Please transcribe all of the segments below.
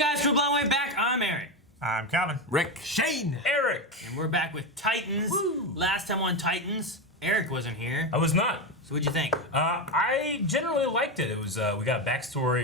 guys, True Blind Way back. I'm Aaron. I'm Calvin. Rick. Shane. Eric. And we're back with Titans. Woo. Last time on Titans, Eric wasn't here. I was not. So what'd you think? I generally liked it. It was we got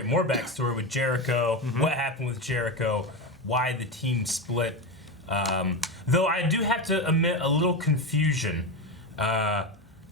more backstory with Jericho. What happened with Jericho? Why the team split? Though I do have to admit a little confusion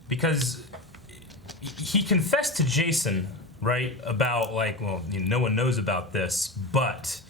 because he confessed to Jason, right, about no one knows about this, but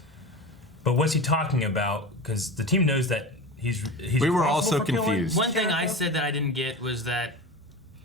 what's he talking about? Because the team knows that he's we were also responsible for killing confused. One thing Jericho? I said that I didn't get was that,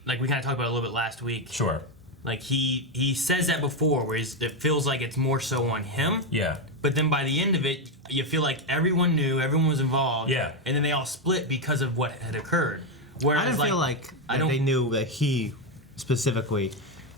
like we kind of talked about it a little bit last week. Sure. Like he says that before, where it feels like it's more so on him. Yeah. But then by the end of it, you feel like everyone knew, everyone was involved. Yeah. And then they all split because of what had occurred. Whereas, I didn't feel like they knew that he specifically.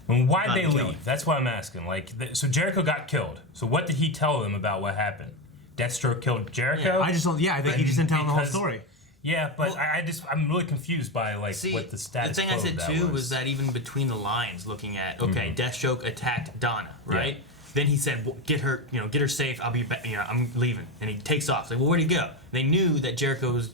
And why'd got they killed. leave? That's what I'm asking. So Jericho got killed. So what did he tell them about what happened? Deathstroke killed Jericho? I just don't. Yeah, I think he just didn't tell them the whole Because- story. Yeah, but I'm really confused by what the status the thing quo I said of that too was that even between the lines, looking at Deathstroke attacked Donna, right? Yeah. Then he said, well, "Get her, get her safe. I'll be back. I'm leaving." And he takes off. It's like, well, where'd he go? They knew that Jericho's,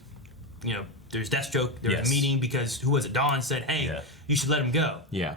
there's Deathstroke. There was a meeting because who was it? Dawn said, "Hey, you should let him go." Yeah.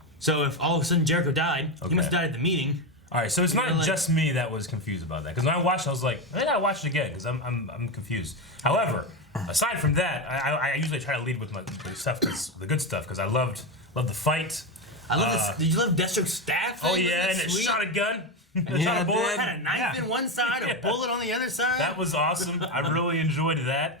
So if all of a sudden Jericho died, he must have died at the meeting. All right, so it's not just me that was confused about that. Because when I watched, I was like, I gotta watch it again because I'm confused. However, aside from that, I usually try to lead with the good stuff because I loved the fight. I love this. Did you love Deathstroke's staff? Oh Wasn't yeah, that and it sweet? shot a gun. Yeah, Shot a bullet. It had a knife in one side, a bullet on the other side. That was awesome. I really enjoyed that.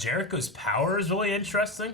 Jericho's power is really interesting.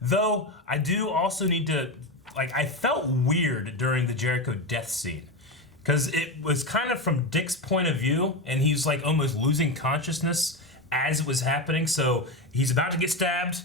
Though I do also need to, I felt weird during the Jericho death scene. Because it was kind of from Dick's point of view, and he's almost losing consciousness as it was happening. So he's about to get stabbed,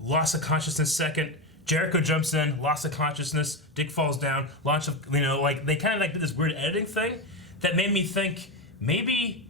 lost of consciousness second. Jericho jumps in, lost of consciousness. Dick falls down, launch of, they kind of did this weird editing thing that made me think maybe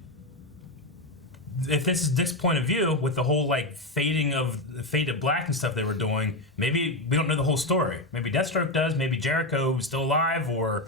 if this is Dick's point of view with the whole fade to black and stuff they were doing, maybe we don't know the whole story. Maybe Deathstroke does, maybe Jericho is still alive, or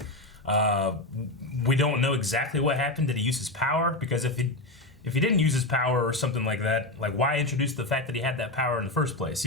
we don't know exactly what happened. Did he use his power? Because if he didn't use his power or something like that, why introduce the fact that he had that power in the first place,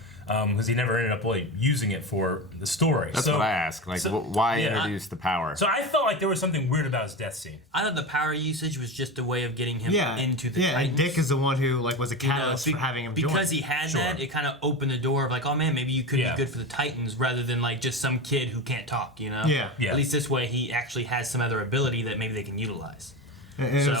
because he never ended up really using it for the story. That's what I ask. Why introduce the power? So I felt like there was something weird about his death scene. I thought the power usage was just a way of getting him into the Yeah, Titans. and Dick is the one who was a catalyst for having him join. Because he had that, it kind of opened the door of oh man, maybe you could be good for the Titans rather than just some kid who can't talk, Yeah. At least this way he actually has some other ability that maybe they can utilize. And it was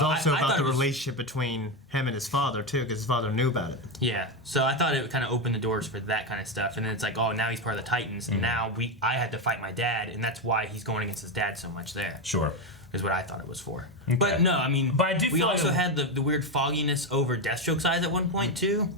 also I about thought the it was- relationship between him and his father, too, because his father knew about it. Yeah, so I thought it kind of opened the doors for that kind of stuff, and then it's oh, now he's part of the Titans, and now I had to fight my dad, and that's why he's going against his dad so much there. Sure. Is what I thought it was for. Okay. But no, I mean, But I do we feel also had the weird fogginess over Deathstroke's eyes at one point, too,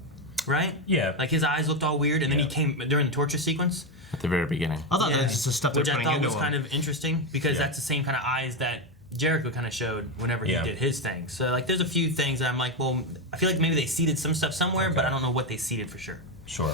right? Yeah. His eyes looked all weird, and then he came during the torture sequence. At the very beginning. I thought that was just the stuff they're Which I putting thought into was him. kind of interesting, because that's the same kind of eyes that Jericho kind of showed whenever he did his thing. So there's a few things that I'm well, I feel like maybe they seeded some stuff somewhere, but I don't know what they seeded for sure. Sure.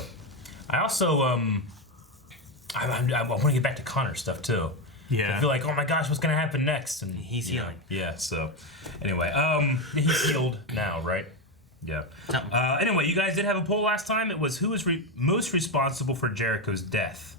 I also I want to get back to Connor's stuff too. Yeah. I feel oh my gosh, what's gonna happen next? And He's healing. Yeah. So anyway, he's healed now, right? Yeah. Anyway, you guys did have a poll last time. It was who was most responsible for Jericho's death.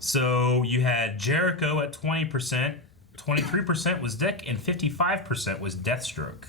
So you had Jericho at 20%. 23% was Dick, and 55% was Deathstroke.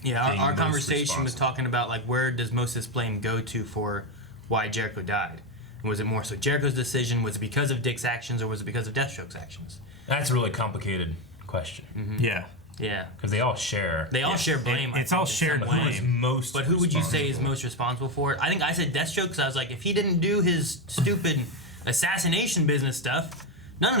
Yeah, being our most conversation was responsible. talking about where does most of this blame go to for why Jericho died? And was it more so Jericho's decision? Was it because of Dick's actions, or was it because of Deathstroke's actions? That's a really complicated question. Yeah. Yeah, Because they all share. they all share blame. I It's think, all in shared some Who way. was blame. most But who would you say is responsible? most responsible for it? I think I said Deathstroke because I was if he didn't do his stupid assassination business stuff, none of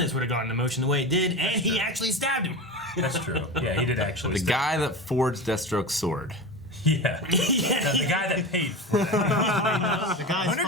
this would have gone into motion the way it did, and he actually stabbed him. That's true. Yeah, he did actually. The guy that forged Deathstroke's sword. Yeah. The guy that paid for that. The guy's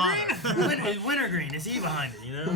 father. Wintergreen, is he behind it?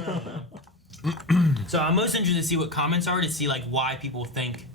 So I'm most interested to see what comments are to see why people think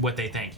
what they think.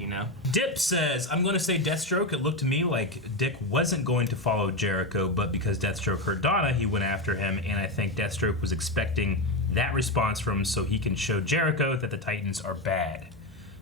Dip says, I'm going to say Deathstroke. It looked to me like Dick wasn't going to follow Jericho, but because Deathstroke hurt Donna, he went after him, and I think Deathstroke was expecting that response from him so he can show Jericho that the Titans are bad.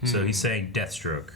So he's saying Deathstroke.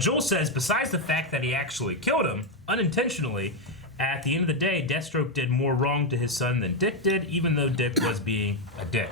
Joel says, besides the fact that he actually killed him, unintentionally, at the end of the day, Deathstroke did more wrong to his son than Dick did, even though Dick was being a dick.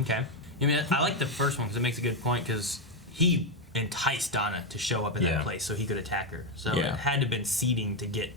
Okay. I mean, I like the first one because it makes a good point because he enticed Donna to show up in that place so he could attack her. So it had to have been seeding to get,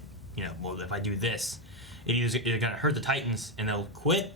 well, if I do this, it's going to hurt the Titans and they'll quit.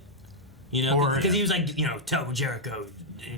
Because he was like, tell Jericho,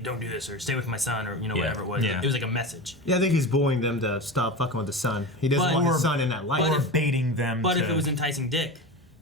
don't do this, or stay with my son, or whatever it was. Yeah. It was like a message. Yeah, I think he's bullying them to stop fucking with the son. He doesn't want his son in that life. Or baiting them. But if it was enticing Dick,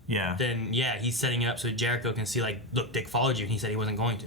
then he's setting it up so Jericho can see, like, look, Dick followed you, and he said he wasn't going to.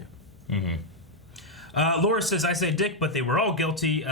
Laura says, I say Dick, but they were all guilty.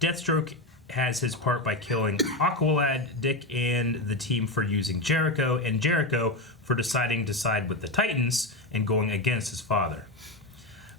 Deathstroke has his part by killing Aqualad, Dick, and the team for using Jericho, and Jericho for deciding to side with the Titans and going against his father.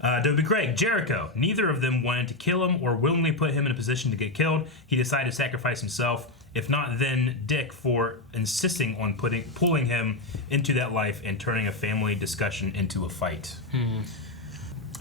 Dobie Craig, Jericho. Neither of them wanted to kill him or willingly put him in a position to get killed. He decided to sacrifice himself. If not, then Dick for insisting on pulling him into that life and turning a family discussion into a fight.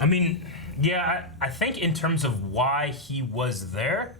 I mean, I think in terms of why he was there,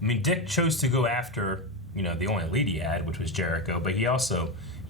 I mean, Dick chose to go after, the only lead he had, which was Jericho, but he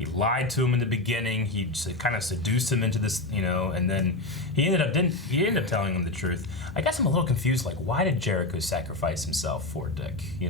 lied to him in the beginning. He kind of seduced him into this, and then he ended up telling him the truth. I guess I'm a little confused. Like, why did Jericho sacrifice himself for Dick? He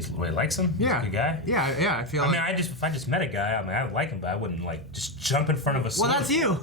just really likes him. Yeah, He's a good guy. Yeah. I feel. If I just met a guy, I would like him, but I wouldn't just jump in front of a. Well, that's you.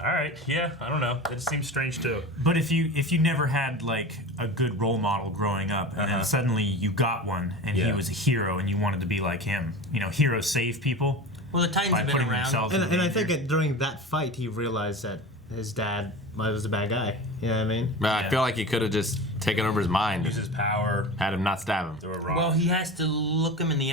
All right. Yeah. I don't know. It seems strange too. But if you never had like a good role model growing up, and then suddenly you got one, and he was a hero, and you wanted to be like him, heroes save people. Well, the Titans have been around, and I think during that fight he realized that his dad was a bad guy. You know what I mean? I feel like he could have just taken over his mind. Use his power. Had him not stab him. They were wrong. Well, he has to look him in the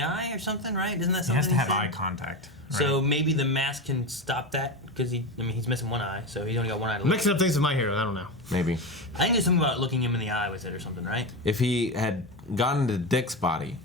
eye or something, right? Isn't that something? He has to have said? eye contact. Right? So maybe the mask can stop that because he's missing one eye, so he's only got one eye to I'm mixing up things with my hero. I don't know. Maybe. I think there's something about looking him in the eye with it or something, right? If he had gone into Dick's body,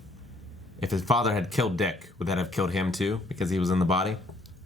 if his father had killed Dick, would that have killed him too because he was in the body?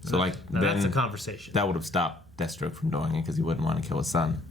So Now, then that's a conversation. That would have stopped Deathstroke from doing it because he wouldn't want to kill his son.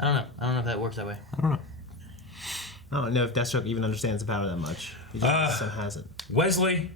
I don't know if that works that way. I don't know. I don't know if Deathstroke even understands the power that much. He just his son has it. Wesley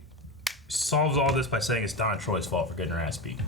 solves all this by saying it's Donna Troy's fault for getting her ass beat.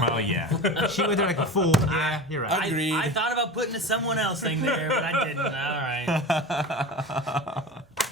Well, yeah. She went there like a fool. Yeah, you're right. Agreed. I thought about putting a someone else thing there, but I didn't. All right.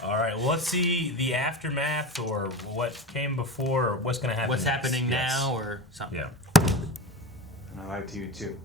All right. Well, let's see the aftermath or what came before or what's going to happen. What's next. happening Yes. now or something? Yeah. And I lied to you too.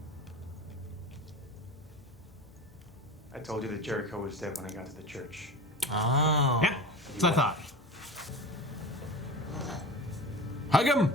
I told you that Jericho was dead when I got to the church. Oh. Yeah, that's what I thought. Hug him!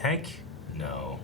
Hank? No.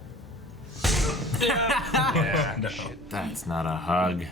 Yeah, no. That's not a hug.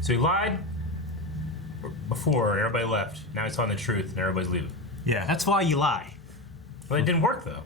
So he lied before and everybody left. Now he's telling the truth and everybody's leaving. Yeah. That's why you lie. Well, it didn't work though.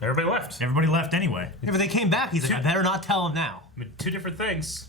Everybody left. Everybody left anyway. Yeah, but they came back. He's like, I better not tell him now. I mean, two different things.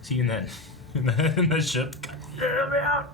Is he in that in the ship? God damn it.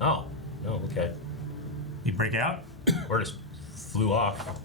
Oh, no, okay. You break out? Or just flew off.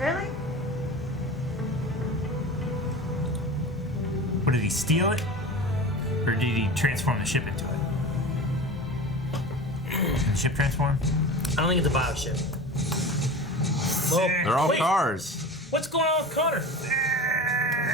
Really? Or did he steal it? Or did he transform the ship into it? Can the ship transform? I don't think it's a bio ship. Well, They're all Wait. cars. What's going on with Connor?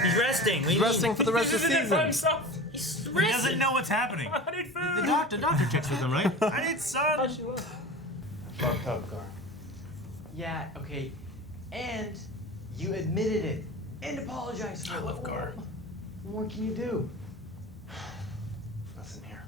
he's resting. He's resting for the rest of He's the in there by season. himself. He's He resting. doesn't know what's happening. I need food. The doctor checks with him, right? I need sun. Fucked up, Gar. Yeah, okay. And you admitted it and apologized for it. I love Gar. What more can you do? Listen here.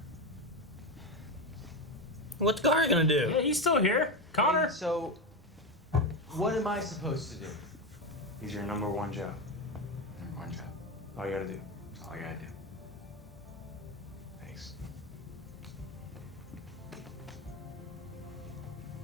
What's Gar gonna do? Yeah, he's still here. Connor. Okay, so, what am I supposed to do? He's your number one job. One job. All you gotta do. That's all I gotta do. Thanks.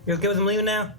You okay with him leaving now?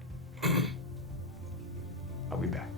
I'll be back.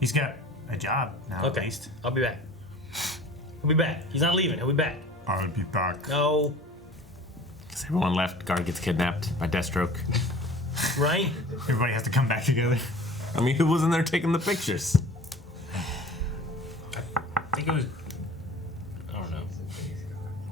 He's got a job now, at Okay. least. I'll be back. He'll be back. He's not leaving. He'll be back. I'll be back. No. As everyone left, Guard gets kidnapped by Deathstroke. Right? Everybody has to come back together. I mean, who wasn't there taking the pictures? I think it was. I don't know.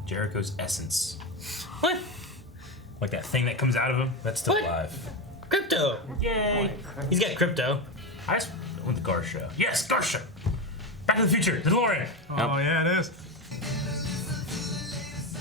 Jericho's essence. What? Like that thing that comes out of him. That's still What? alive. Crypto. Yay! He's got crypto. I just went the Gar show. Yes, Gar show. Back to the Future. The DeLorean. Oh yeah, it is.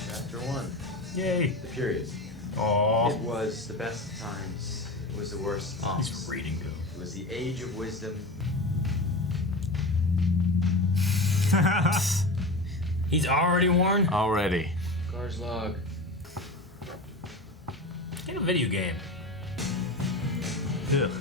Chapter 1. Yay. The period. Aww. It was the best of times. It was the worst of times. He's reading though. It was the age of wisdom. He's already warned. Already. Gar's log. Get a video game. Ugh.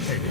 There you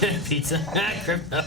go. Pizza. Crypto.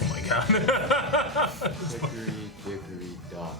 Oh my god. Dickory, dickory, dock.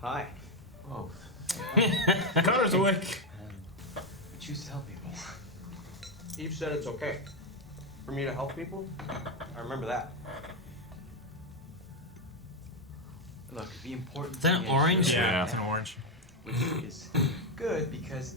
Hi. Oh. Connor's awake. I choose to help people. Eve said it's okay for me to help people. I remember that. Look, the important Is that thing an orange? Yeah, it's an orange. which is good because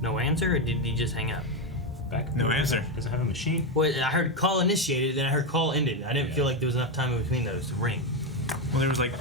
No answer, or did he just hang up? Back. No answer. Doesn't have a machine. Well, I heard call initiated, then I heard call ended. I didn't feel like there was enough time in between those to ring. Well, there was like.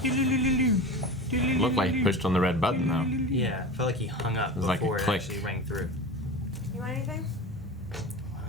Looked like he pushed on the red button though. Yeah, I felt like he hung up was like a before it click. actually rang through. You want anything?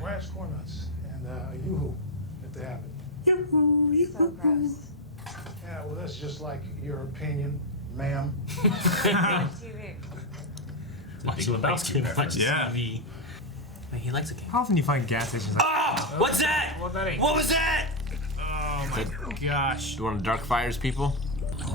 Ranch corn nuts and yoo-hoo if they have it. So gross. Yeah, well, that's just like your opinion, ma'am. TV. Big Lebowski reference. Yeah. TV. I mean, he likes a game. How often do you find gas stations like? Oh! What's that? Well, that ain't. What was that? Oh my gosh. Do you want to dark fires people?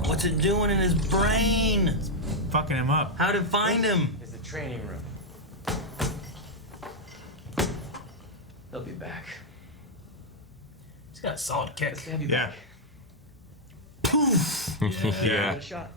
What's it doing in his brain? Fucking him up. How to find him? is the training room. They'll be back. He's got a solid kick. Let's have you Yeah. back. Yeah. Give it a shot.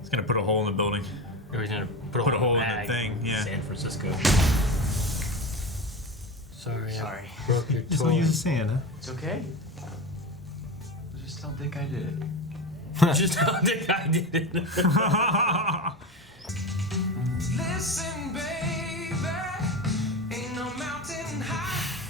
It's gonna put a hole in the building. Or he's gonna put Put a hole in bag. the thing. Yeah. San Francisco. Sorry, Sorry. I broke your Just don't toy. use the sand, huh? It's okay. Just don't think I did it. Just don't think I did it.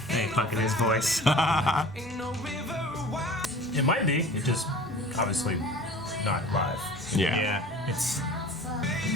Ain't fucking his voice. It might be. It just obviously not live. Yeah. Yeah. It's.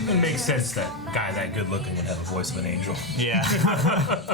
It makes sense that a guy that good looking would have a voice of an angel. Yeah.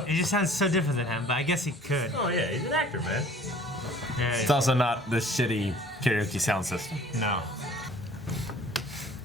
He just sounds so different than him, but I guess he could. Oh yeah, he's an actor, man. Yeah. It's also not the shitty karaoke sound system. No.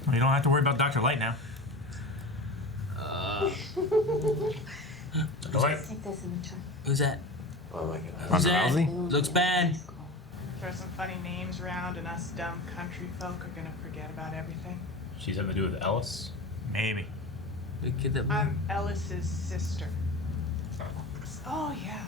Well, you don't have to worry about Dr. Light now. Like, Take this in the truck. Who's that? Oh my goodness. Who's Ronda that? Rousey? Looks bad. Throw some funny names around, and us dumb country folk are gonna forget about everything. she's having to do with Ellis. Maybe. The kid that. I'm Ellis's sister. Oh yeah.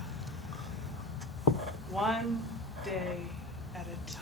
One day at a time.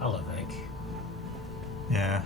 I love Hank. Yeah.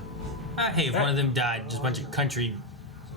I hate if one of them died. Just a bunch of country.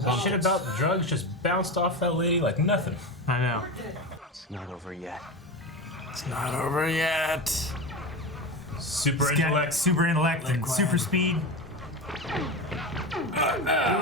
That shit about the drugs just bounced off that lady like nothing. I know. It's not over yet. It's not over yet. Super It's got intellect. super intellect and super speed. Do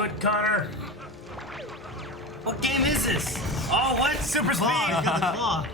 it, Connor. What game is this? Oh, what? Super speed. Got the claw.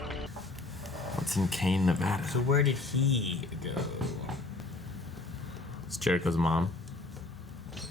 What's in Kane, Nevada? So where did he go? It's Jericho's mom.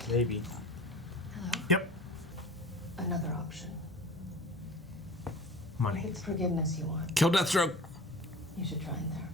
Maybe. Hello? Yep. Another option. If Money. it's forgiveness you want, Kill Deathstroke. you should try in there.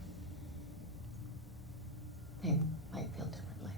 They might feel differently.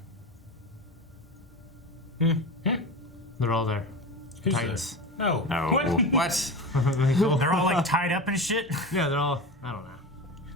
They're all there. Who's Titans. there? No. No. What? What? They're all like tied up and shit. Yeah, they're all. I don't know.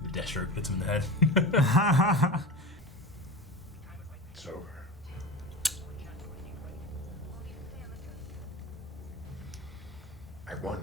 The Deathstroke hits him in the head. It's over. I won.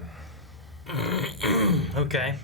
Okay.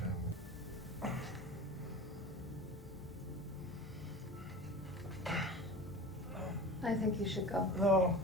I think you should go. No.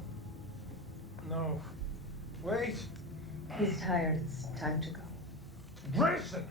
No. Wait. He's tired. It's time to go. Grayson!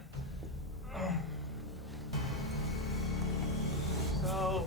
So,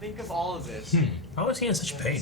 think of all of this. How is he in such pain?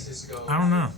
I don't know.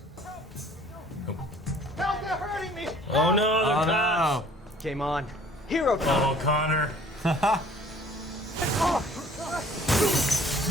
Help, they're hurting me! Oh no, they're Oh cops. no! Game on. Hero time. Oh, Connor.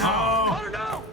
Oh, no!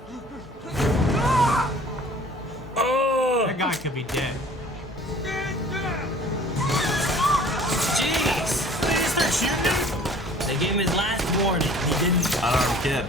Oh, that guy could be dead. jeez. They just start shooting him. They gave him his last warning. He didn't. Unarmed kid.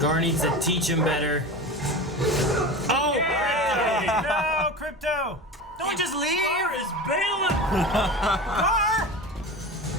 Gar needs to teach him better. Oh! No, Crypto! Don't just leave! Gar is bailing. Gar!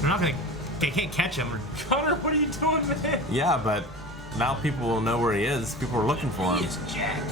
I'm not gonna. They can't catch him. Connor, what are you doing, man? Yeah, but now people will know where he is. People are looking for him. He is jacked.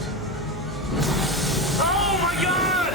Oh my God!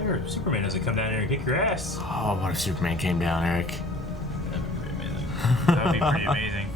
I heard Superman doesn't come down here and kick your ass. Oh, what if Superman came down, Eric? That would be pretty amazing.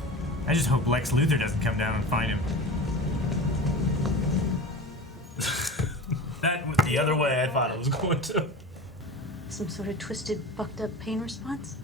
I just hope Lex Luthor doesn't come down and find him. That went the other way I thought it was going to. Some sort of twisted, fucked up pain response?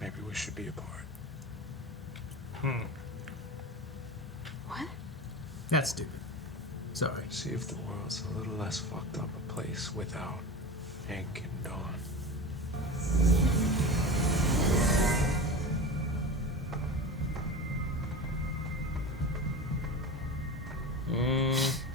Maybe we should be apart. What? That's stupid. Sorry. See if the world's a little less fucked up a place without Hank and Dawn.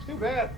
Too bad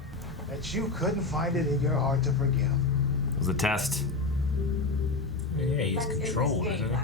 that you couldn't find it in your heart to forgive. It was a test. Yeah, he's controlled, isn't he?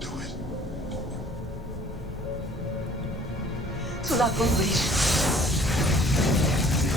Do it.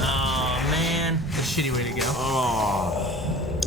Oh man. A shitty way to go. Oh.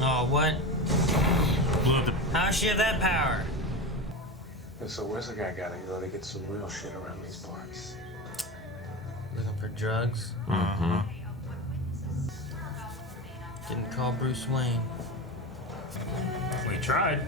Oh what? Blew up the. How does she have that power? And so where's the guy gotta go to get some real shit around these parts? Looking for drugs. Mm-hmm. Didn't call Bruce Wayne. We tried.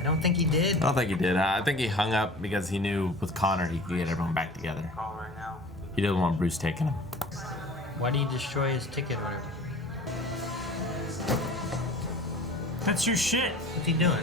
I don't think he did. I don't think he did. I think he hung up because he knew with Connor he could get everyone back together. He didn't want Bruce taking him. Why did he destroy his ticket or whatever? That's your shit. What's he doing?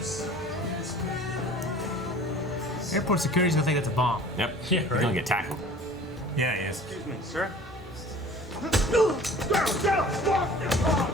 Airport security's gonna think that's a bomb. Yep. Yeah, He's right. gonna get tackled. Yeah, he is. Excuse me, sir.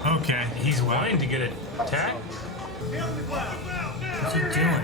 Okay. He's willing to get attacked, What's he doing?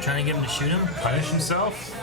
Trying to get him to shoot him? punish himself,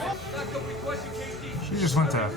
She just went to.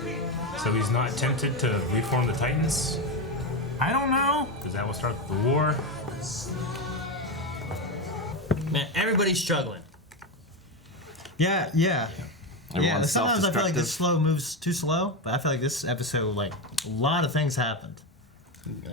so he's not tempted to reform the Titans. I don't know. Because that will start the war. Man, everybody's struggling. Yeah, yeah. Yeah, Everyone's sometimes I feel like this self-destructive. slow moves too slow, but I feel like this episode, like, a lot of things happened.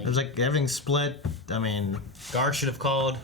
It was like everything split. I mean, Gar should have called.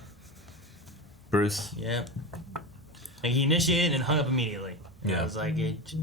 Bruce. Yeah. Like he initiated and hung up immediately. Yeah. I was like,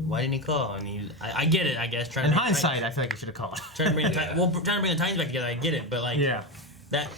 why didn't he call? And I get it, I guess. Trying in to bring hindsight, I feel like you should have called. trying to bring the Titans, well, trying to bring the Titans back together. I get it, but like Yeah. that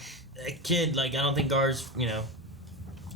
kid, like I don't think Gar's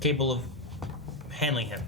capable of handling him.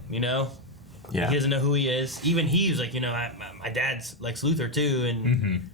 Yeah. He doesn't know who he is. Even he was like, my dad's Lex Luthor too, and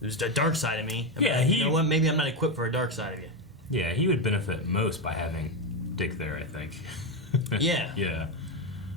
there's a dark side of me. Yeah, like, he- you know what? Maybe I'm not equipped for a dark side of you. Yeah, he would benefit most by having Dick there, I think. Yeah. Yeah.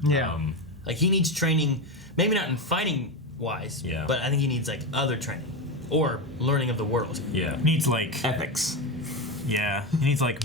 Yeah. Like he needs training, maybe not in fighting wise, Yeah. but I think he needs like other training or learning of the world. Yeah. Needs like. Ethics. Yeah. He needs like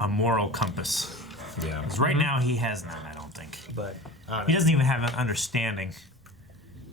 a moral compass. Yeah. Because right now he has none. I don't think. But I don't He know. doesn't even have an understanding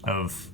of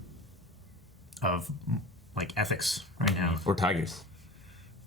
like ethics right now. Or tigers.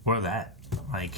Or that. Like.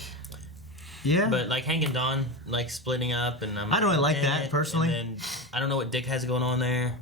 Yeah. But like Hank and Dawn like splitting up, and I don't really like "Dang that, it," personally. And then I don't know what Dick has going on there.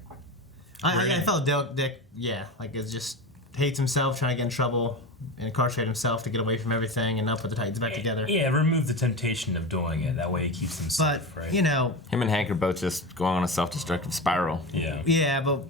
I felt Dick, yeah, like it's just hates himself, trying to get in trouble, and incarcerate himself to get away from everything, and now put the Titans back together. Yeah, remove the temptation of doing it. That way he keeps them safe, right? You know, him and Hank are both just going on a self-destructive spiral. Yeah. Yeah, but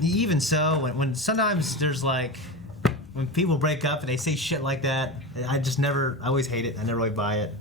even so, when sometimes there's like, when people break up and they say shit like that, I always hate it. I never really buy it.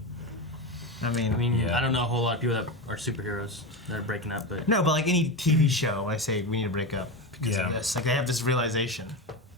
I mean, I don't know a whole lot of people that are superheroes that are breaking up, but no, but like any TV show, I say we need to break up because of this. Like they have this realization.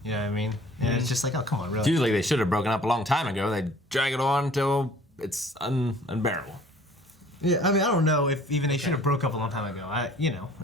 You know what I mean? And it's just like, oh, come on, really? Usually they should have broken up a long time ago. They drag it on until it's unbearable. Yeah, I mean, I don't know if even they should have broke up a long time ago.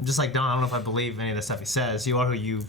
Just like Don, I don't know if I believe any of the stuff he says. You are who you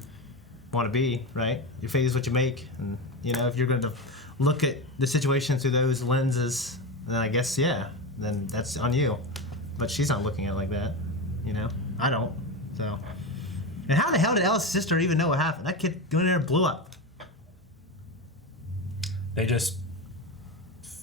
want to be, right? Your fate is what you make, and if you're going to look at the situation through those lenses, then I guess then that's on you. But she's not looking at it like that, I don't. So, and how the hell did Alice's sister even know what happened? That kid going in there blew up. They just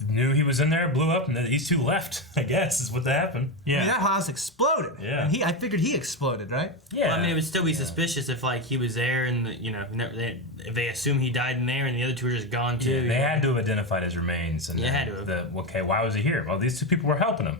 knew he was in there, blew up, and then these two left, I guess, is what happened. Yeah. I mean, that house exploded. Yeah. And I figured he exploded, right? Yeah. Well, I mean, it would still be suspicious if, like, he was there and, if they assume he died in there and the other two were just gone, too. Yeah, they had to have identified his remains. And had to have. Okay, why was he here? Well, these two people were helping him.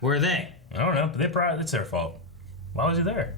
Where are they? I don't know, but it's their fault. Why was he there?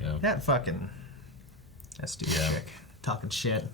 Yeah. That stupid chick. Talking shit.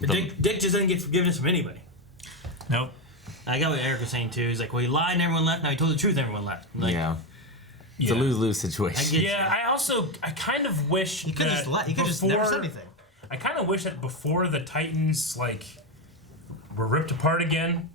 But Dick just doesn't get forgiveness from anybody. Nope. I got what Eric was saying too. He's like, well, he lied and everyone left. Now he told the truth and everyone left. Like, It's a lose-lose situation. I kind of wish he could just never said anything. I kind of wish that before the Titans were ripped apart again,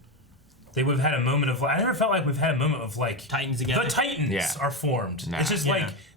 they would have had a moment of. I never felt like we've had a moment of Titans together. The Titans are formed. Nah. It's just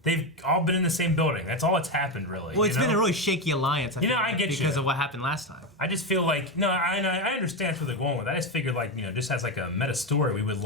they've all been in the same building. That's all that's happened, really. Well, it's been a really shaky alliance. I get because of what happened last time. I just feel like I understand where they're going with it. I just figured just as a meta story, we would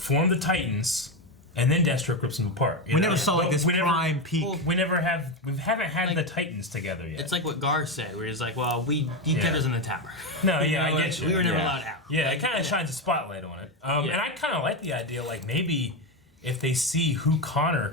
form the Titans, and then Deathstroke rips them apart. We never saw this prime peak. Well, we haven't had the Titans together yet. It's like what Gar said, where he's like, well, he kept us in the tower. No, I get you. We were never allowed out. Yeah, it kind of shines a spotlight on it. And I kind of like the idea, maybe if they see who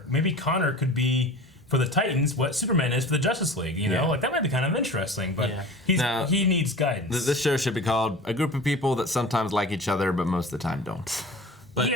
maybe Connor could be for the Titans what Superman is for the Justice League. That might be kind of interesting. But he needs guidance. This show should be called A Group of People That Sometimes Like Each Other, but most of the time don't. But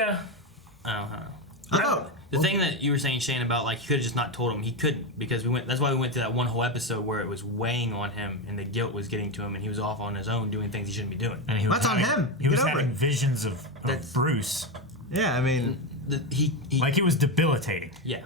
the thing that you were saying, Shane, about he could have just not told him, he couldn't, because that's why we went through that one whole episode where it was weighing on him and the guilt was getting to him and he was off on his own doing things he shouldn't be doing. And he was That's on him. He was having visions of Bruce. Yeah, I mean, he was debilitating. Yeah.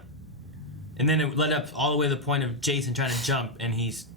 And then it led up all the way to the point of Jason trying to jump, and he's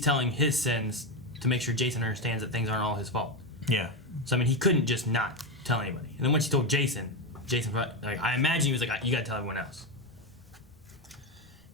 telling his sins to make sure Jason understands that things aren't all his fault. Yeah. So I mean, he couldn't just not tell anybody. And then once he told Jason, I imagine he was like, you gotta tell everyone else.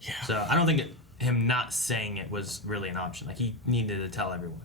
Yeah. So I don't think him not saying it was really an option. He needed to tell everyone.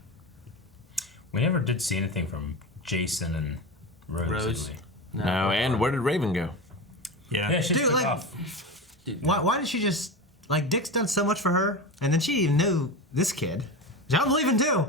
We never did see anything from Jason and Rose. No, and where did Raven go? Yeah, she took off. Why did she just Dick's done so much for her, and then she didn't even know this kid, which I'm believing too.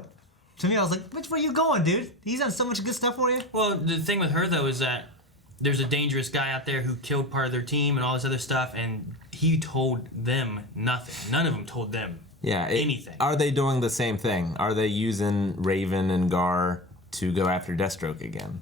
To me, I was like, which way you going, dude? He's done so much good stuff for you. Well, the thing with her though is that there's a dangerous guy out there who killed part of their team and all this other stuff, and he told them nothing. None of them told them anything. Are they doing the same thing? Are they using Raven and Gar to go after Deathstroke again?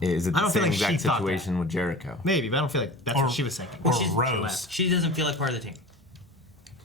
Is it the same exact situation with Jericho? Maybe, but I don't feel like that's what she was thinking. Or Rose. She doesn't feel like part of the team.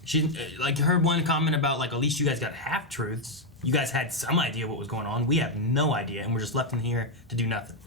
She's her one comment about at least you guys got half truths. You guys had some idea what was going on. We have no idea, and we're just left in here to do nothing.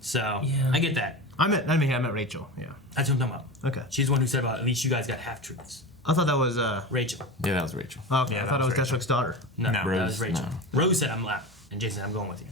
So I get that. I meant Rachel. Yeah, that's what I'm talking about. Okay, she's the one who said about at least you guys got half truths. I thought that was Rachel. Yeah, that was Rachel. Oh, okay, I thought it was Deathstroke's daughter. No, that was Rachel. No. Rose said I'm left, and Jason said I'm going with you.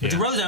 But to Rose,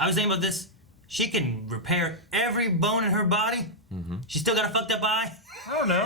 I was thinking about this. She can repair every bone in her body. Mm-hmm. She still got a fucked up eye. I don't know.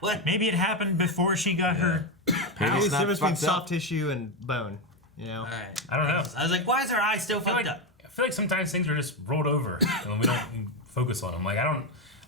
What? Maybe it happened before she got her. Maybe it's the difference between soft tissue and bone. All right. I don't know. I was like, why is her eye still fucked up? I feel like sometimes things are just rolled over and we don't focus on them.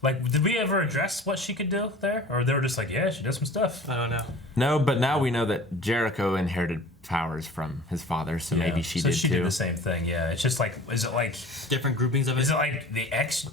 Like, did we ever address what she could do there? Or they were just like, yeah, she does some stuff. I don't know. No, but now we know that Jericho inherited powers from his father, so maybe she did too. So she did the same thing, yeah. It's just like, is it like... different groupings of it? Is it like the X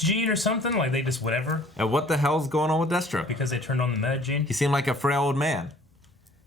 gene or something? Like they just whatever? And what the hell's going on with Deathstroke? Because they turned on the meta gene? He seemed like a frail old man.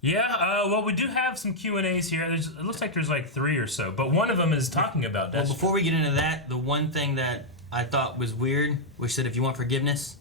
Yeah, well, we do have some Q&As here. It looks like there's like 3 or so, but one of them is talking about Deathstroke. Well, before we get into that, the one thing that I thought was weird, which said if you want forgiveness,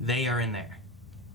they are in there.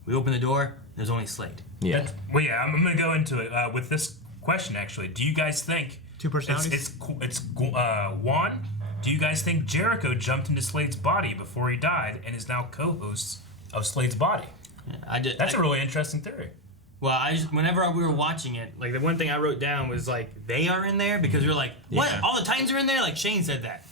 We open the door, there's only Slade. Yeah. Well, yeah, I'm going to go into it with this question, actually. Do you guys think... 2 personalities? It's Juan. Do you guys think Jericho jumped into Slade's body before he died and is now co-host of Slade's body? Yeah, That's a really interesting theory. Well, whenever we were watching it, like the one thing I wrote down was like, they are in there? Because we were like, what? Yeah. All the Titans are in there? Like Shane said that.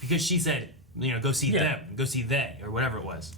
Because she said, go see them. Go see they, or whatever it was.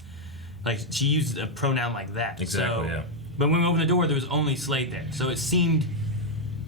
Like, she used a pronoun like that. Exactly, so, yeah. But when we opened the door, there was only Slade there. So it seemed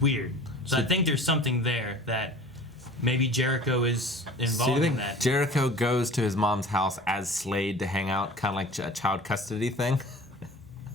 weird. So I think there's something there that maybe Jericho is involved So you think in that. Jericho goes to his mom's house as Slade to hang out, kind of like a child custody thing?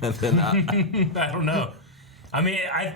And then, I don't know. I mean, I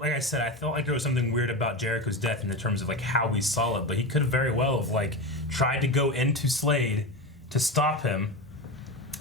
like I said, I felt like there was something weird about Jericho's death in the terms of like how we saw it, but he could have very well have like tried to go into Slade to stop him.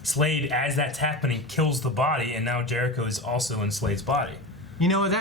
Slade, as that's happening, kills the body, and now Jericho is also in Slade's body. You know what?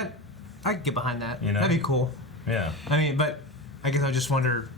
I could get behind that. You know? That'd be cool. Yeah. I mean, but I guess I just wonder.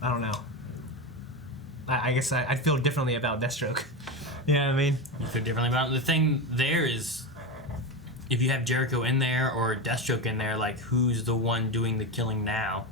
I don't know. I guess I'd feel differently about Deathstroke. You know what I mean? You feel differently about it. The thing there is, if you have Jericho in there or Deathstroke in there, like who's the one doing the killing now?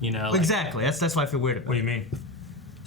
You know. Like, exactly. That's why I feel weird about it. What do you mean?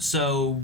So,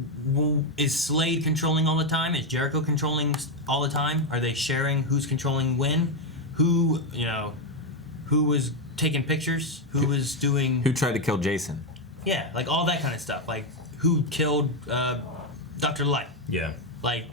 is Slade controlling all the time? Is Jericho controlling all the time? Are they sharing who's controlling when? Who was taking pictures? Who was doing... who tried to kill Jason? Yeah, like all that kind of stuff. Like, who killed Dr. Light? Yeah. Like,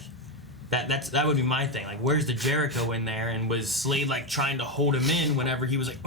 that would be my thing. Like, where's the Jericho in there? And was Slade, like, trying to hold him in whenever he was like,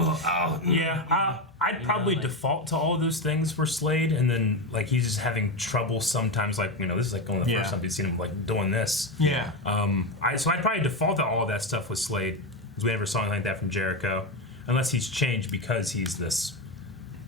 Yeah, I'd probably default to all of those things for Slade, and then, like, he's just having trouble sometimes, like, this is, like, only the first time we've seen him, like, doing this. Yeah. So I'd probably default to all of that stuff with Slade, because we never saw anything like that from Jericho, unless he's changed because he's this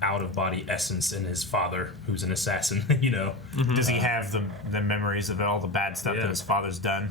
out-of-body essence in his father, who's an assassin, Mm-hmm. Does he have the memories of all the bad stuff that his father's done?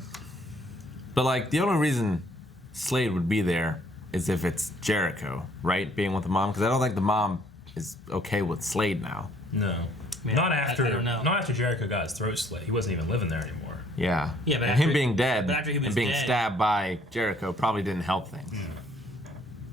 But, like, the only reason Slade would be there is if it's Jericho, right? Being with the mom? Because I don't think the mom is okay with Slade now. No. Not after Jericho got his throat slit. He wasn't even living there anymore. Yeah. Yeah, but and after, him being dead but after he was and being dead, stabbed by Jericho probably didn't help things.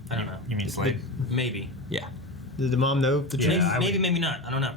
I don't know. You mean Slade? Maybe. Yeah. Did the mom know the truth? Maybe not. I don't know.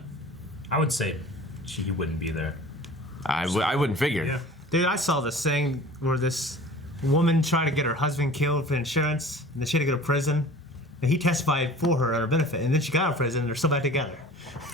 I would say he wouldn't be there. I wouldn't figure. Yeah. Dude, I saw this thing where this woman tried to get her husband killed for insurance, and then she had to go to prison, and he testified for her at her benefit, and then she got out of prison, and they're still back together.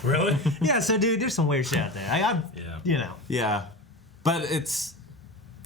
Really? Yeah, so dude, there's some weird shit out there. Yeah. But it's,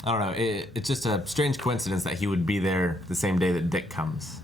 I don't know, it's just a strange coincidence that he would be there the same day that Dick comes.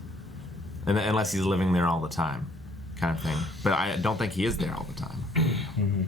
Unless he's living there all the time, kind of thing. But I don't think he is there all the time. Mm-hmm.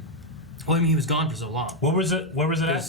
Well, I mean, he was gone for so long. Where was it at?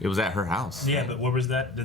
It was at her house. Yeah, but where was that?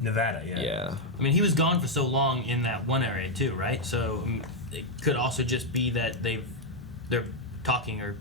Nevada, yeah. Yeah. I mean, he was gone for so long in that one area too, right? So it could also just be that they're talking or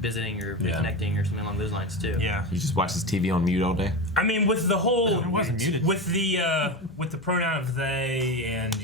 visiting or reconnecting or something along those lines too. Yeah. He just watches TV on mute all day. I mean, with the whole it wasn't muted. with the pronoun of they and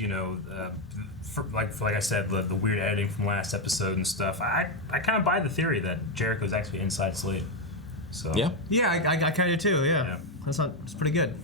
like I said, the weird editing from last episode and stuff. I kind of buy the theory that Jericho's actually inside Slade. So yeah, I kind of too. Yeah, it's pretty good.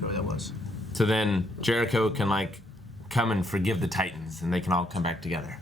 Whatever that was. So then Jericho can like come and forgive the Titans, and they can all come back together.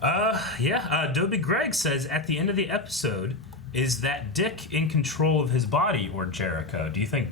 Dobie Greg says at the end of the episode, is that Dick in control of his body or Jericho? Do you think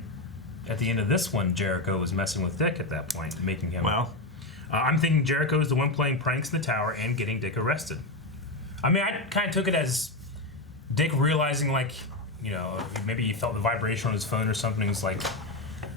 at the end of this one Jericho was messing with Dick at that point, making him? Well, I'm thinking Jericho is the one playing pranks in the tower and getting Dick arrested. I mean, I kind of took it as Dick realizing, like, maybe he felt the vibration on his phone or something. He's like,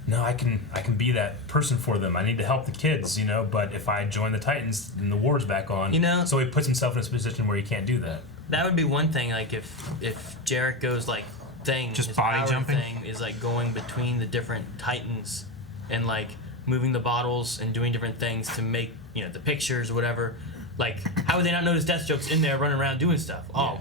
no, I can be that person for them. I need to help the kids, but if I join the Titans, then the war's back on. So he puts himself in a position where he can't do that. That would be one thing. Like if Jericho's like thing, Just his body power jumping? thing is like going between the different Titans and like moving the bottles and doing different things to make the pictures or whatever. Like, how would they not notice Deathstroke's in there running around doing stuff? Oh,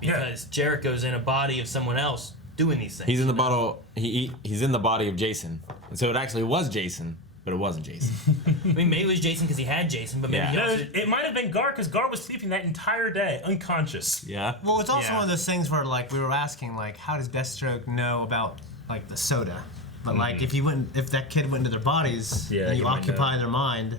because Jericho's in a body of someone else doing these things. He's in the bottle. He's in the body of Jason, and so it actually was Jason, but it wasn't Jason. I mean, maybe it was Jason because he had Jason, but maybe he No, also... it might have been Gar because Gar was sleeping that entire day, unconscious. Yeah. Well, it's also one of those things where like we were asking like, how does Deathstroke know about like the soda? But like if that kid went into their bodies and you occupy their mind,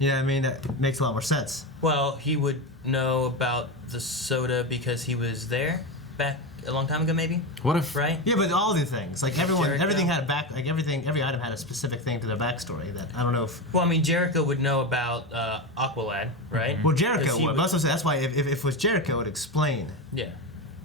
I mean that makes a lot more sense. Well, he would know about the soda because he was there back a long time ago, maybe. What if? Right? Yeah, but all the things like everyone, Jericho. everything had a back. Like every item had a specific thing to their backstory that I don't know if. Well, I mean, Jericho would know about Aqualad, right? Well, Jericho He would. But that's why if it was Jericho, it would explain. Yeah.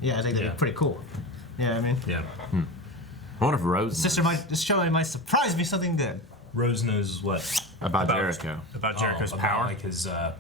Yeah, I think that'd be pretty cool. Yeah, I mean. Yeah. I wonder if Rose This show might surprise me something good. Rose knows what? about Jericho. About Jericho's about, power. like his, that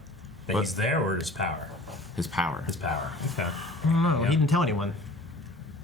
he's there or his power? His power. His power. Okay. I don't know. He didn't tell anyone.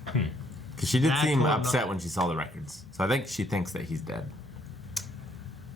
Because she did That seem cool, upset no. when she saw the records, so I think she thinks that he's dead.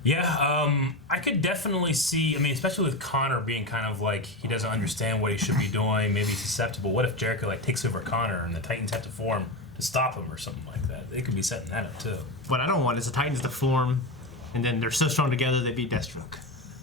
Yeah, I could definitely see, I mean, especially with Connor being kind of like, he doesn't understand what he should be doing, maybe he's susceptible. What if Jericho like takes over Connor and the Titans have to form to stop him or something like that? They could be setting that up too. What I don't want is the Titans to form, and then they're so strong together they beat Deathstroke.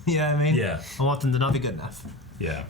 You know what I mean? Yeah. I want them to not be good enough. Yeah.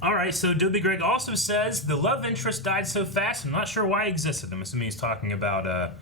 All right, so Dobie Greg also says the love interest died so fast, I'm not sure why he existed. I'm assuming he's talking about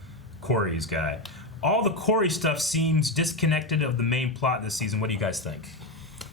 Corey's guy. All the Corey stuff seems disconnected of the main plot this season. What do you guys think?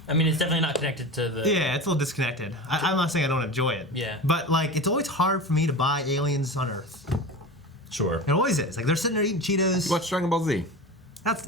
I mean, it's definitely not connected to the... Yeah, it's a little disconnected. I'm not saying I don't enjoy it. Yeah. But, like, it's always hard for me to buy aliens on Earth. Sure. It always is. Like, they're sitting there eating Cheetos. Watch Dragon Ball Z. That's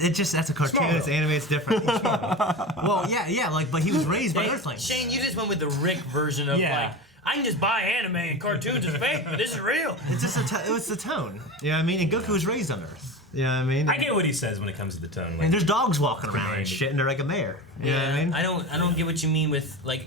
a cartoon. It's anime. It's different. Well, yeah, like, but he was raised by Earthlings. Shane, you just went with the Rick version of like, I can just buy anime and cartoons is fake, but this is real. It's just it's the tone. You know what I mean? And Goku was raised on Earth. You know what I mean? I get what he says when it comes to the tone. Like, And there's dogs walking around and shit, and they're like a mayor. You know what I mean? I don't get what you mean with like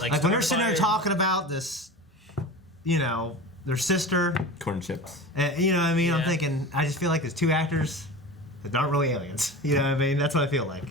when they're sitting there talking about this, their sister. Corn chips. You know what I mean? I'm Yeah. thinking, I just feel like there's two actors that aren't really aliens. You know what I mean? That's what I feel like.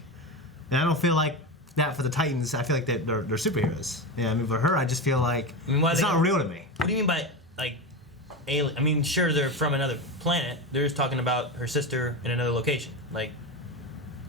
And I don't feel like that for the Titans. I feel like they're superheroes. Yeah, I mean, for her, I just feel like it's not real to me. What do you mean by like alien? I mean, sure, they're from another planet. They're just talking about her sister in another location. Like,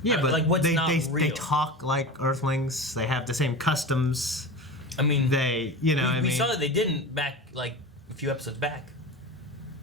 Yeah, but like what's they real? talk like Earthlings. They have the same customs. I mean, we saw that they didn't back like a few episodes back.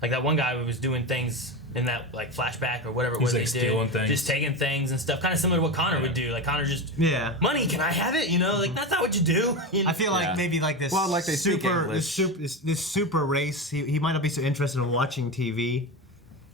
Like that one guy who was doing things in that like flashback or whatever it was like they stealing did, things. just taking things and stuff, kind of similar to what Connor would do. Like Connor just money, can I have it? Like that's not what you do. I feel like maybe like this. Well, like they speak English. This super race. He might not be so interested in watching TV.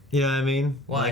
You know what I mean? Why?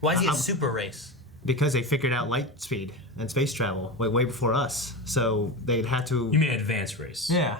Why is he a super race? Because they figured out light speed and space travel way before us. So they'd have to. You mean advanced race? Yeah.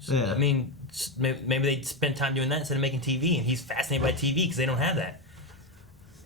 Yeah. I mean, maybe they spend time doing that instead of making TV, and he's fascinated by TV because they don't have that.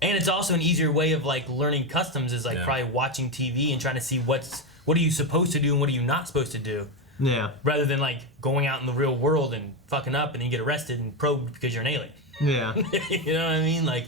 And it's also an easier way of like learning customs is like probably watching TV and trying to see what are you supposed to do and what are you not supposed to do. Yeah. Rather than like going out in the real world and fucking up and then you get arrested and probed because you're an alien. Yeah. You know what I mean? Like,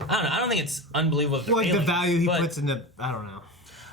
I don't know. I don't think it's unbelievable. Well, like the value he puts in the, I don't know.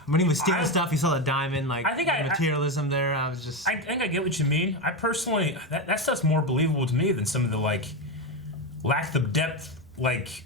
When he was stealing stuff, he saw the diamond, like I think materialism there. I was just. I think I get what you mean. I personally, that stuff's more believable to me than some of the like lack of depth, like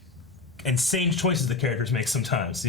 insane choices the characters make sometimes.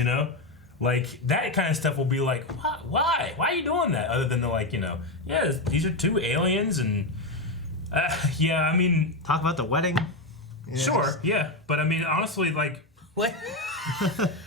Like that kind of stuff will be like, why are you doing that? Other than the like, yeah, these are two aliens and yeah, I mean, talk about the wedding. Sure, yeah, but I mean, honestly, like. What?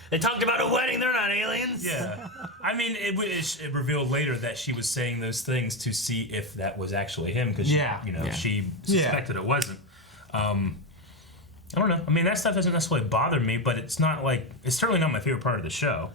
They talked about a wedding. They're not aliens. Yeah, I mean, it revealed later that she was saying those things to see if that was actually him because she suspected it wasn't. I don't know. I mean, that stuff doesn't necessarily bother me, but it's certainly not my favorite part of the show.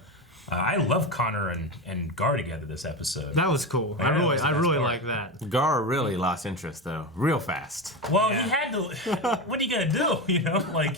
I love Connor and Gar together this episode. That was cool. I really like that. Gar really lost interest though, real fast. Well, he had to. What are you gonna do? Like.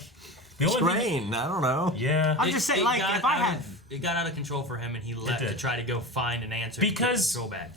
Strain, I don't know. Yeah. I'm just saying, like, if I had. It got out of control for him and he left to try to go find an answer to get control back.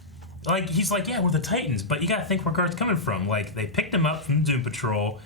like he's like, yeah, we're the Titans, but you gotta think where Guard's coming from. Like they picked him up from Doom Patrol,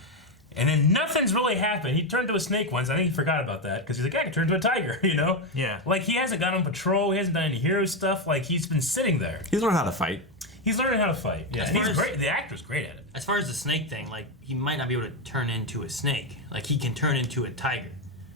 and then nothing's really happened. He turned to a snake once. I think he forgot about that because he's like, I can turn into a tiger, you know? Yeah. Like he hasn't gone on patrol. He hasn't done any hero stuff. Like he's been sitting there. He's learned how to fight. He's learning how to fight. Yeah, and he's great. The actor's great at it. As far as the snake thing, like he might not be able to turn into a snake. Like he can turn into a tiger.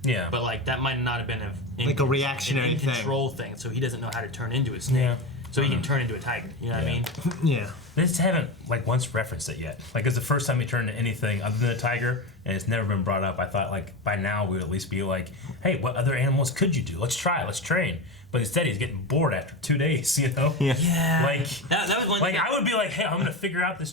Yeah. But like that might not have been like a reactionary an control thing. So he doesn't know how to turn into a snake. Yeah. So he can turn into a tiger. You know what I mean? Yeah. They just haven't like once referenced it yet. Like it's the first time he turned into anything other than a tiger, and it's never been brought up. I thought like by now we would at least be like, hey, what other animals could you do? Let's try. Let's train. But instead, he's getting bored after 2 days. You know? Yeah. Like that was one like thing. I would be like, hey, I'm gonna figure out this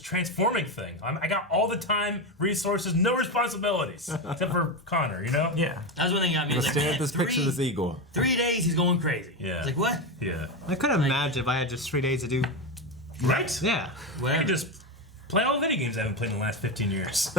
transforming thing. I got all the time, resources, no responsibilities except for Connor. You know? Yeah. That was one thing that got me. Let's Like, stare man, at this picture of this eagle. 3 days he's going crazy. Yeah. It's like what? Yeah. I couldn't imagine if I had just 3 days to do. Right? Yeah. I Whatever. could just play all the video games I haven't played in the last 15 years.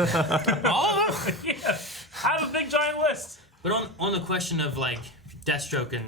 All of them. Yeah. I have a big giant list. But on the question of like Deathstroke and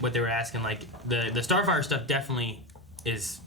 what they were asking, like the Starfire stuff definitely is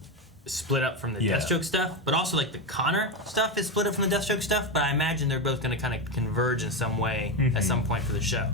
split up from the Deathstroke stuff, but also like the Connor stuff is split up from the Deathstroke stuff. But I imagine they're both going to kind of converge in some way at some point for the show.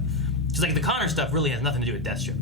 Because like the Connor stuff really has nothing to do with Deathstroke.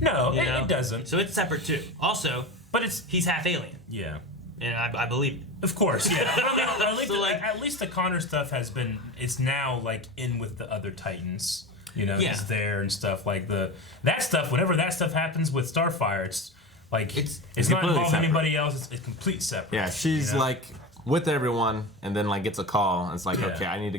No, You know? it doesn't. So it's separate too. Also, But it's he's half alien, yeah. and I believe it. Of course, yeah. But I mean, at least, So, like- at least the Connor stuff has been. It's now like in with the other Titans. You know, Yeah. he's there and stuff like that stuff. Whenever that stuff happens with Starfire, it's like it's not completely involving separate. anybody else. It's complete separate. Yeah, she's you know? like with everyone, and then like gets a call. And it's like, Yeah. okay, I need to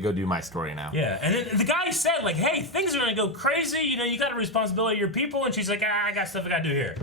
go do my story now. Yeah, and then the guy said like, "Hey, things are gonna go crazy. You know, you got a responsibility of your people." And she's like, "I got stuff I gotta do here."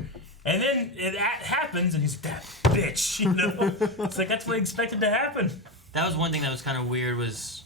And then it happens, and he's like, "That bitch," you know. It's like that's what he expected to happen. That was one thing that was kind of weird. Was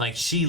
like she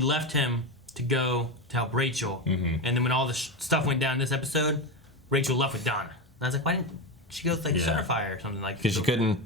left him to go to help Rachel, and then when all the stuff went down in this episode, Rachel left with Donna. And I was like, why didn't she go with like Yeah. Starfire or something like? Because she couldn't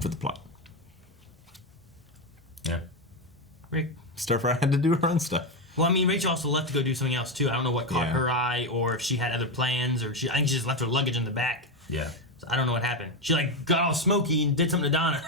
for the plot. Yeah. Rick. Starfire had to do her own stuff. Well, I mean, Rachel also left to go do something else too. I don't know what caught Yeah. her eye, or if she had other plans, or I think she just left her luggage in the back. Yeah. So I don't know what happened. She like got all smoky and did something to Donna,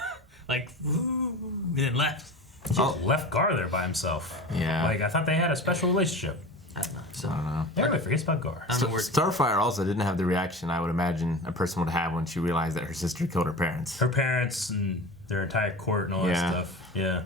like, and then left. She just left Gar there by himself. Yeah. Like I thought they had a special relationship. I don't know. So I don't know. Everybody forgets about Gar. I don't know where. Starfire also didn't have the reaction I would imagine a person would have when she realized that her sister killed her parents. Her parents and their entire court and all Yeah. that stuff. Yeah.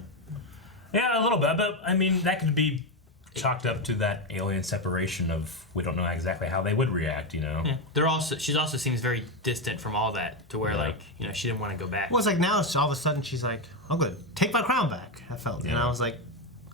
Yeah, a little bit, but I mean that could be chalked up to that alien separation of we don't know exactly how they would react, you know. Yeah. They're also. She also seems very distant from all that to where like she didn't want to go back. Well, it's like now all of a sudden she's like, I'm going to take my crown back. I felt. And I was like,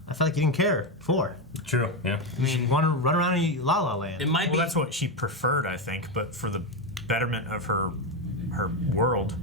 I felt like you didn't care before. True. Yeah. You should want to run around in La La Land. It might Well, be. that's what she preferred, I think, but for the betterment of her world,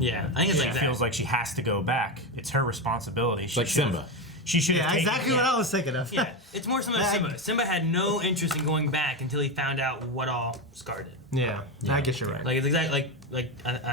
Yeah, I think it's she like that. feels like she has to go back. It's her responsibility. She Like should've- Simba. She should have Yeah, taken exactly what I was thinking of. Yeah, it's more similar to Simba. Simba had no interest in going back until he found out what all Scar did. Yeah, I guess you're right. Like it's exactly like I don't know.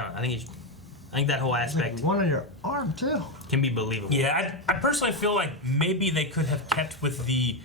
I think that whole aspect One on your arm too. can be believable. Yeah, I personally feel like maybe they could have kept with the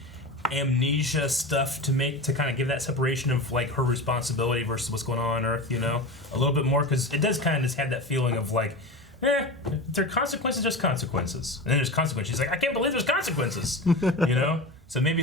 amnesia stuff to kind of give that separation of like her responsibility versus what's going on Earth, you know, a little bit more because it does kind of just have that feeling of like, there are consequences, just consequences, and then there's consequences. She's like, I can't believe there's consequences, you know. So maybe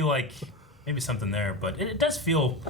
something there, but it does feel.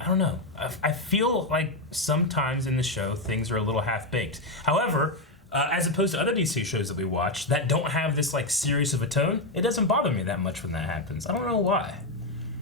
I don't know. I feel like sometimes in the show things are a little half-baked. However, as opposed to other DC shows that we watch that don't have this like serious of a tone, it doesn't bother me that much when that happens. I don't know why.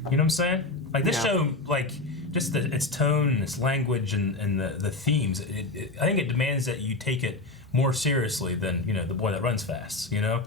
You know what I'm saying? Like this show, like just its tone and its language and the themes. I think it demands that you take it more seriously than The Boy That Runs Fast. You know?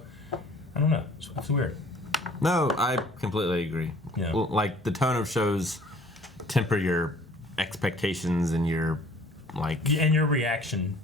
I don't know. It's weird. No, I completely agree. Yeah. Like the tone of shows temper your expectations and your And your reaction.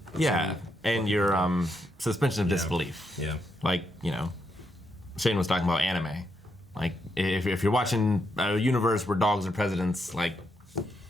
and your suspension of disbelief. Yeah. Like Shane was talking about anime. Like if you're watching a universe where dogs are presidents, like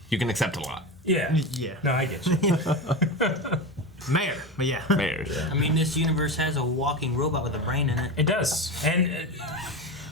you can accept a lot. Yeah. Yeah. No, I get you. Mayor, but yeah. Mayors. I mean, this universe has a walking robot with a brain in it. It does, and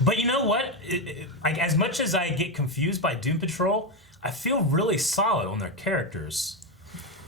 but you know what? Like as much as I get confused by Doom Patrol, I feel really solid on their characters.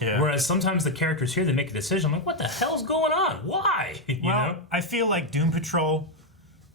Yeah. Whereas sometimes the characters here, they make a decision. I'm like, what the hell's going on? Why? You know? I feel like Doom Patrol,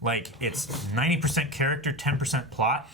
like it's 90% character, 10% plot,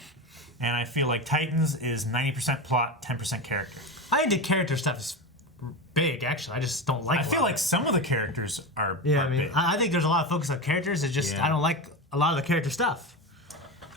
and I feel like Titans is 90% plot, 10% character. I think the character stuff is big. Actually, I just don't like. I feel like some of the characters are. Yeah, are I mean, big. I think there's a lot of focus on characters. It's just I don't like a lot of the character stuff.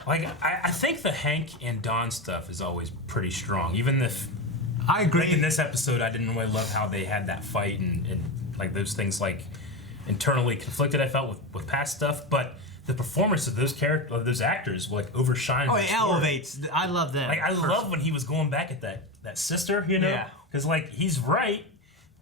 Like, I think the Hank and Dawn stuff is always pretty strong. Even if I agree. Like in this episode, I didn't really love how they had that fight and like those things like internally conflicted. I felt with past stuff, but the performance of those actors like overshines. Oh, the it story. elevates. I love that. Like I love when he was going back at that sister, you know, Yeah. because like he's right.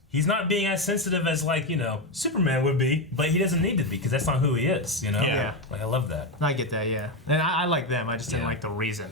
He's not being as sensitive as like Superman would be, but he doesn't need to be because that's not who he is. You know. Yeah. Like I love that. I get that. Yeah, and I like them. I just didn't like the reason.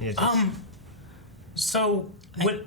It's just- So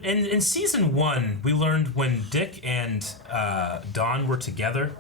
in season 1, we learned when Dick and Dawn were together,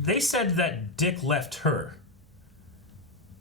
they said that Dick left her.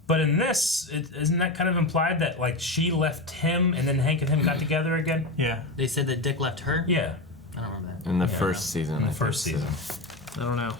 But in this, isn't that kind of implied that like she left him and then Hank and him got together again? Yeah. They said that Dick left her? Yeah. I don't remember that. In the first season. In the first season. I don't know.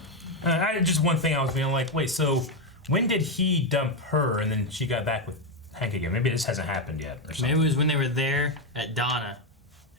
I just one thing I was being like, wait, so when did he dump her and then she got back with Hank again? Maybe this hasn't happened yet or something. Maybe it was when they were there at Donna,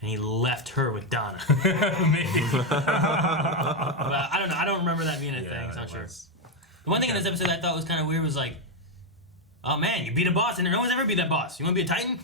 and he left her with Donna. Maybe. But I don't know. I don't remember that being a thing. So I'm sure. The one thing in this episode I thought was kind of weird was like, oh man, you beat a boss, and no one's ever beat that boss. You want to be a Titan?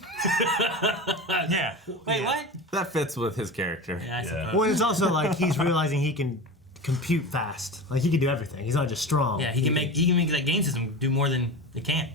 Yeah. Wait, what? That fits with his character. Yeah, I suppose. Well, it's also like he's realizing he can compute fast. Like he can do everything. He's not just strong. Yeah, he can make that game system do more than it can.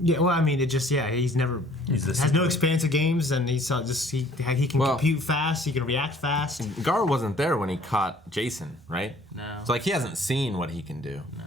Yeah, well, I mean, it just he's never has no experience of games, and he's just he can compute fast. He can react fast. Gar wasn't there when he caught Jason, right? No. So like he hasn't seen what he can do. No.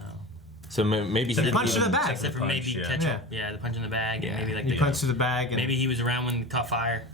So maybe he The punch to the bag. Except for maybe ketchup. Yeah, the punch in the bag, and maybe like he punched to the bag. And maybe he was around when it caught fire.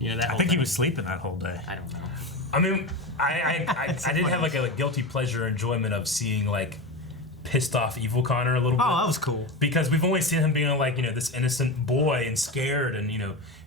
You know that. I think he was sleeping that whole day. I don't know. I mean, I did have like a guilty pleasure enjoyment of seeing like pissed off evil Connor a little bit. Oh, that was cool. Because we've always seen him being like this innocent boy and scared, and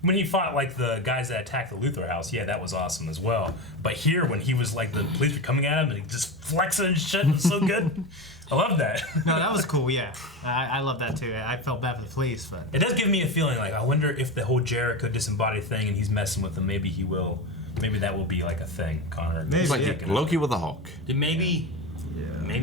when he fought like the guys that attacked the Luthor house, yeah, that was awesome as well. But here, when he was like the police were coming at him and he just flexing and shit, it was so good. I love that. No, that was cool. Yeah, I love that too. I felt bad for the police, but it does give me a feeling like I wonder if the whole Jericho disembodied thing and he's messing with them. Maybe he will. Maybe that will be like a thing, Connor. It's like Loki with a Hulk. Maybe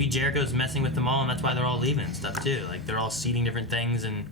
Jericho's messing with them all, and that's why they're all leaving and stuff too. Like they're all seeding different things and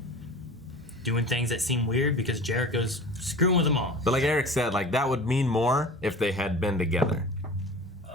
doing things that seem weird because Jericho's screwing with them all. But like Eric said, like that would mean more if they had been together.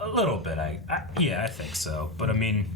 A little bit, I think so. But I mean,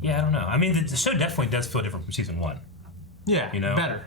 yeah, I don't know. I mean, the show definitely does feel different from season 1. yeah, better.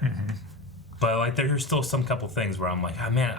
But like, there's still some couple things where I'm like, oh man,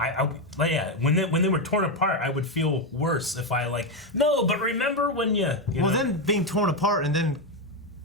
when they were torn apart, I would feel worse if I no, but remember when you well, know? then being torn apart and then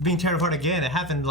being torn apart again, it happened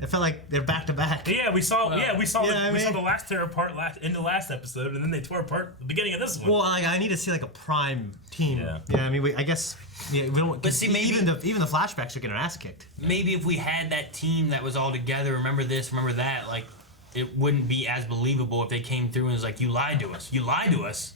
it felt like they're back to back. Yeah, we saw the last tear apart in the last episode, and then they tore apart at the beginning of this one. Well, I need to see like a prime team. Yeah, I mean, I guess we don't. But see, maybe even the flashbacks are getting their ass kicked. Maybe if we had that team that was all together, remember this, remember that, like it wouldn't be as believable if they came through and was like, "You lied to us. You lied to us.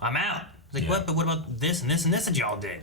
I'm out." It's like, what? But what about this and this and this that y'all did?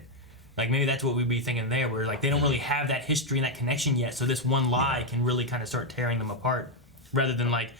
Like maybe that's what we'd be thinking there, where like they don't really have that history and that connection yet, so this one lie can really kind of start tearing them apart, rather than like,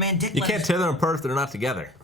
man, Dick. You can't tear them apart if they're not together.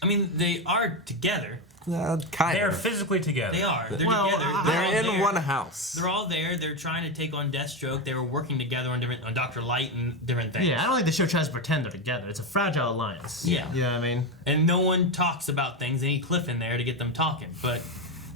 I mean, they are together. Kind they are of. physically together. They are. They're Well, together. They're in there. one house. They're all there. They're trying to take on Deathstroke. They were working together on Dr. Light and different things. Yeah, I don't think the show tries to pretend they're together. It's a fragile alliance. Yeah. You know what I mean? And no one talks about things. They need Cliff in there to get them talking. But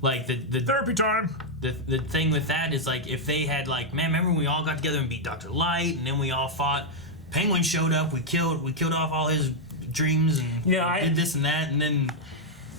like the Therapy time. The thing with that is like if they had like, man, remember when we all got together and beat Dr. Light, and then we all fought. Penguin showed up. We killed off all his dreams and did this and that, and then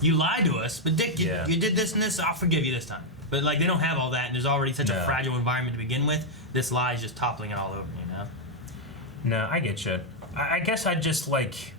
you lied to us. But Dick, you did this and this. I'll forgive you this time. But like they don't have all that, and there's already such a fragile environment to begin with. This lie is just toppling it all over, you know. No, I get you. I guess I just like.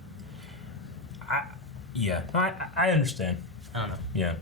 I understand. I don't know. Yeah.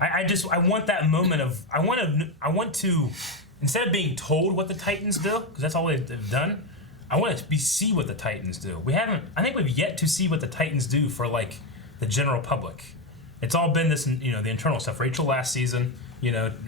I want that moment of I want to instead of being told what the Titans do, because that's all they've done. I want to see what the Titans do. I think we've yet to see what the Titans do for like the general public. It's all been this, the internal stuff. Rachel last season,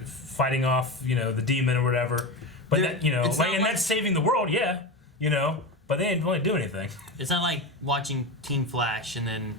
fighting off, the demon or whatever. But that's saving the world, yeah, but they didn't really do anything. It's not like watching Teen Flash and then,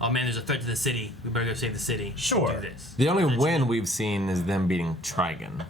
oh man, there's a threat to the city. We better go save the city. Sure. Do this. The only win we've seen is them beating Trigon,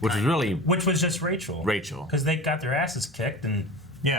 which was just Rachel. Rachel. Because they got their asses kicked and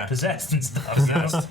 possessed and stuff.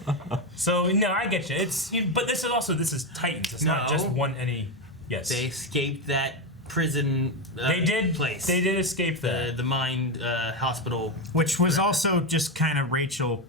So I get you. But this is Titans. It's not just any. Yes. They escaped that prison. They did. Place. They did escape that. The mind hospital. Which was also just kind of Rachel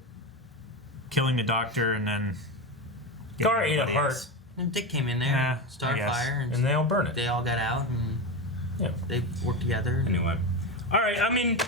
killing the doctor and then. Gar ate a heart. And Dick came in there, started fire, and they all burned it. They all got out, and they worked together. Anyway, all right. I mean,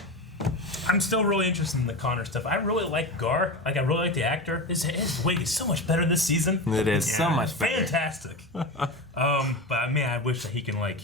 I'm still really interested in the Connor stuff. I really like Gar. I really like the actor. His wig is so much better this season. It is so much better. Fantastic. But I wish that he can I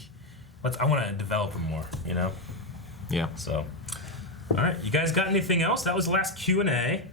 want to develop him more. Yeah. So, all right. You guys got anything else? That was the last Q&A.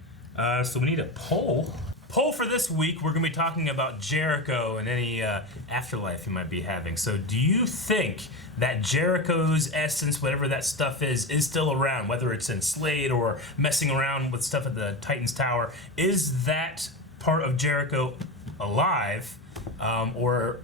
So we need a poll. Poll for this week, we're going to be talking about Jericho and any afterlife he might be having. So do you think that Jericho's essence, whatever that stuff is still around, whether it's in Slade or messing around with stuff at the Titans Tower? Is that part of Jericho alive, or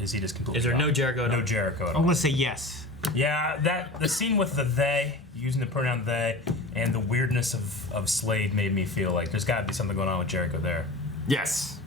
is he just completely Is there gone? no Jericho at all? No Jericho at all. I'm going to say yes. Yeah, the scene with the they, using the pronoun they, and the weirdness of Slade made me feel like there's got to be something going on with Jericho there. Yes.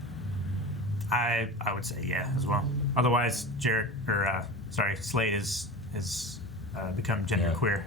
I would say yeah as well. Otherwise, Slade is become genderqueer.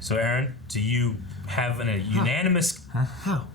So Aaron, do you have a unanimous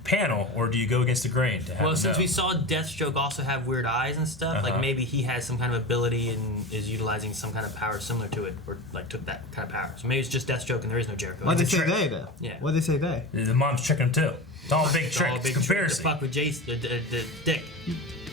panel, or do you go against the grain to have? Well, since we saw Deathstroke also have weird eyes and stuff, like maybe he has some kind of ability and is utilizing some kind of power similar to it, or took that kind of power. So maybe it's just Deathstroke and there is no Jericho. Why'd they say they though? Yeah. Why'd they say they? The mom's tricking him too. It's all a big trick. It's conspiracy. To fuck with Jace, the Dick.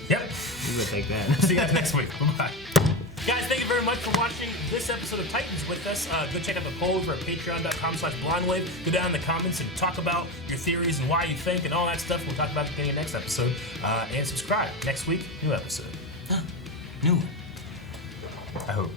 Yep. You would take that. See you guys next week. Bye. Guys, thank you very much for watching this episode of Titans with us. Go check out the poll over at patreon.com/blondwave. Go down in the comments and talk about your theories and why you think and all that stuff. We'll talk about at the beginning of next episode. And subscribe. Next week, new episode. New one. I hope.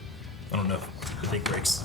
I don't know if the dick breaks.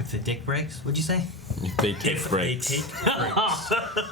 If the dick breaks, what'd you say? If they take breaks. If they take breaks.